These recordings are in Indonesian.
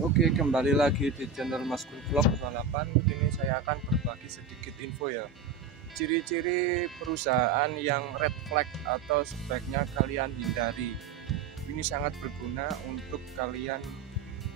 Oke, kembali lagi di channel Mas Gun Vlog 28. Ini saya akan berbagi sedikit info ya. Ciri-ciri perusahaan yang red flag atau sebaiknya kalian hindari. Ini sangat berguna untuk kalian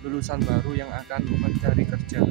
lulusan baru yang akan mencari kerja.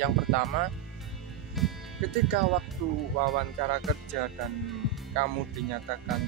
Yang pertama, ketika waktu wawancara kerja dan kamu dinyatakan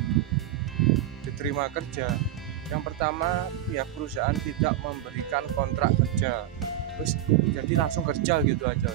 diterima kerja, yang pertama pihak perusahaan tidak memberikan kontrak kerja, terus jadi langsung kerja gitu aja.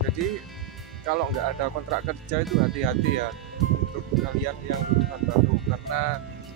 Jadi kalau nggak ada kontrak kerja itu hati-hati ya untuk kalian yang lulusan baru, karena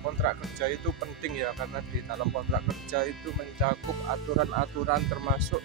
kontrak kerja itu penting ya, karena di dalam kontrak kerja itu mencakup aturan-aturan termasuk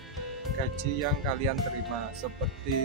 gaji yang kalian terima, seperti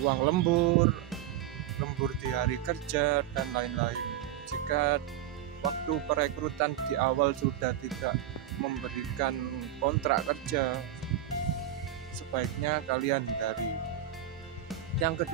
uang lembur di hari kerja dan lain-lain. Jika waktu perekrutan di awal sudah tidak memberikan kontrak kerja, sebaiknya kalian hindari. Yang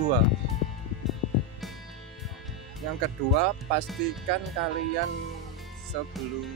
kedua, pastikan kalian sebelum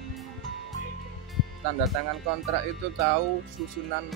tanda tangan kontrak itu tahu susunan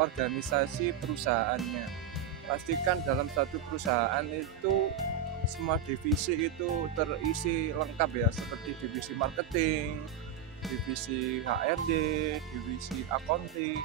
organisasi perusahaannya. Pastikan dalam satu perusahaan itu semua divisi itu terisi lengkap ya, seperti divisi marketing, divisi HRD, divisi accounting.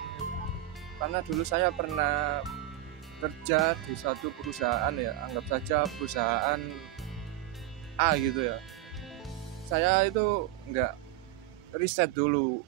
Karena dulu saya pernah kerja di satu perusahaan ya, anggap saja perusahaan A gitu ya. Saya itu nggak riset dulu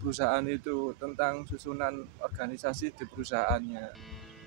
perusahaan itu tentang susunan organisasi di perusahaannya.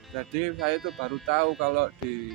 Jadi saya itu baru tahu kalau di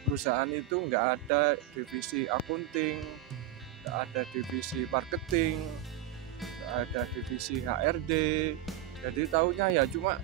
perusahaan itu nggak ada divisi accounting, nggak ada divisi marketing, nggak ada divisi HRD. Jadi tahunya ya cuma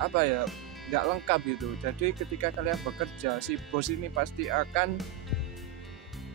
apa ya, nggak lengkap gitu. Jadi ketika kalian bekerja, si bos ini pasti akan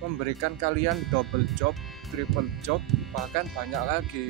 memberikan kalian double job, triple job, bahkan banyak lagi.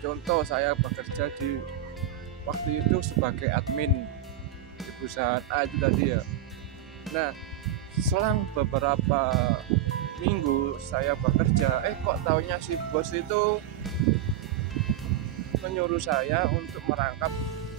Contoh, saya bekerja di waktu itu sebagai admin di perusahaan A itu tadi ya. Nah, selang beberapa minggu saya bekerja, kok taunya si bos itu menyuruh saya untuk merangkap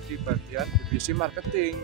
di bagian divisi marketing,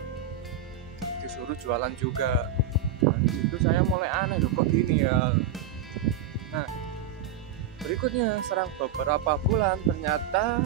disuruh jualan juga. Nah, itu saya mulai aneh loh, kok gini ya. Nah, berikutnya serang beberapa bulan, ternyata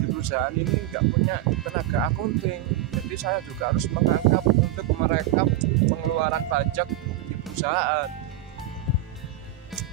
di perusahaan ini nggak punya tenaga akunting. Jadi saya juga harus merangkap untuk merekap pengeluaran pajak di perusahaan.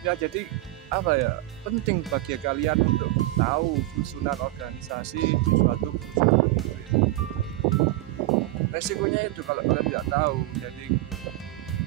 Ya jadi apa ya, penting bagi kalian untuk tahu susunan organisasi di suatu perusahaan itu ya. Resikonya itu kalau kalian tidak tahu, jadi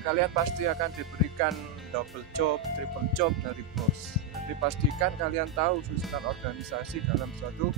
kalian pasti akan diberikan double job, triple job dari bos. Jadi pastikan kalian tahu susunan organisasi dalam suatu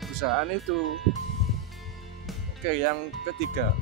perusahaan itu. Oke, yang ketiga.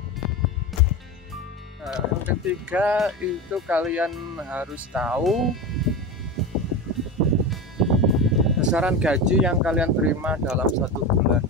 Nah, yang ketiga itu kalian harus tahu besaran gaji yang kalian terima dalam satu bulan.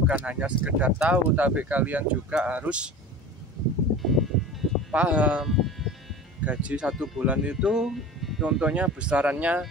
Bukan hanya sekedar tahu, tapi kalian juga harus paham gaji satu bulan itu contohnya besarannya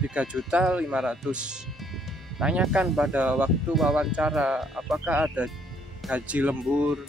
3.500.000. Tanyakan pada waktu wawancara apakah ada gaji lembur,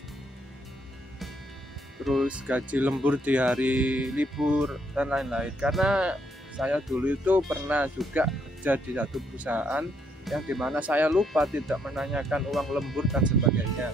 terus gaji lembur di hari libur dan lain-lain. Karena saya dulu itu pernah juga kerja di satu perusahaan yang dimana saya lupa tidak menanyakan uang lembur dan sebagainya.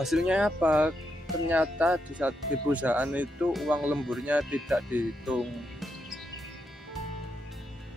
Hasilnya apa? Ternyata di perusahaan itu uang lemburnya tidak dihitung.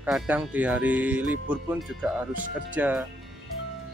Kadang di hari libur pun juga harus kerja.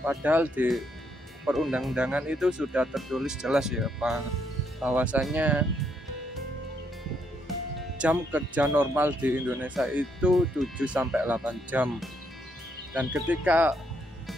Padahal di perundang-undangan itu sudah tertulis jelas ya, bahwasanya jam kerja normal di Indonesia itu 7-8 jam. Dan ketika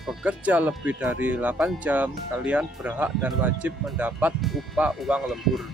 bekerja lebih dari 8 jam, kalian berhak dan wajib mendapat upah uang lembur,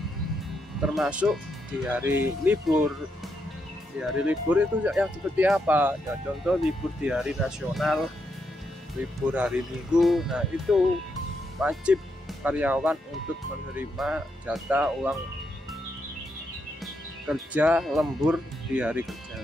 termasuk di hari libur. Di hari libur itu yang seperti apa? Ya, contoh libur di hari nasional, libur hari Minggu. Nah, itu wajib karyawan untuk menerima jatah uang kerja lembur di hari kerja,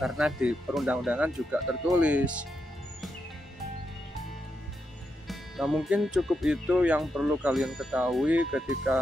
karena di perundang-undangan juga tertulis. Nah, mungkin cukup itu yang perlu kalian ketahui ketika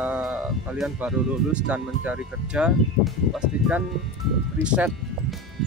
kalian baru lulus dan mencari kerja. Pastikan riset,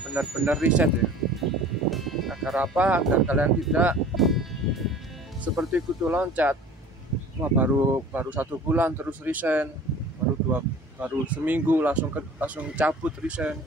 benar-benar riset ya. Agar apa? Agar kalian tidak seperti kutu loncat. Wah, baru 1 bulan terus resign, baru seminggu langsung cabut resign.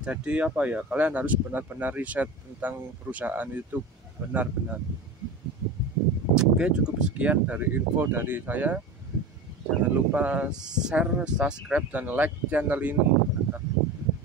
Jadi apa ya, kalian harus benar-benar riset tentang perusahaan itu benar-benar. Oke, cukup sekian dari info dari saya. Jangan lupa share, subscribe, dan like channel ini agar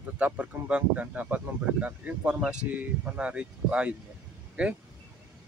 tetap berkembang dan dapat memberikan informasi menarik lainnya. Oke,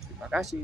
terima kasih.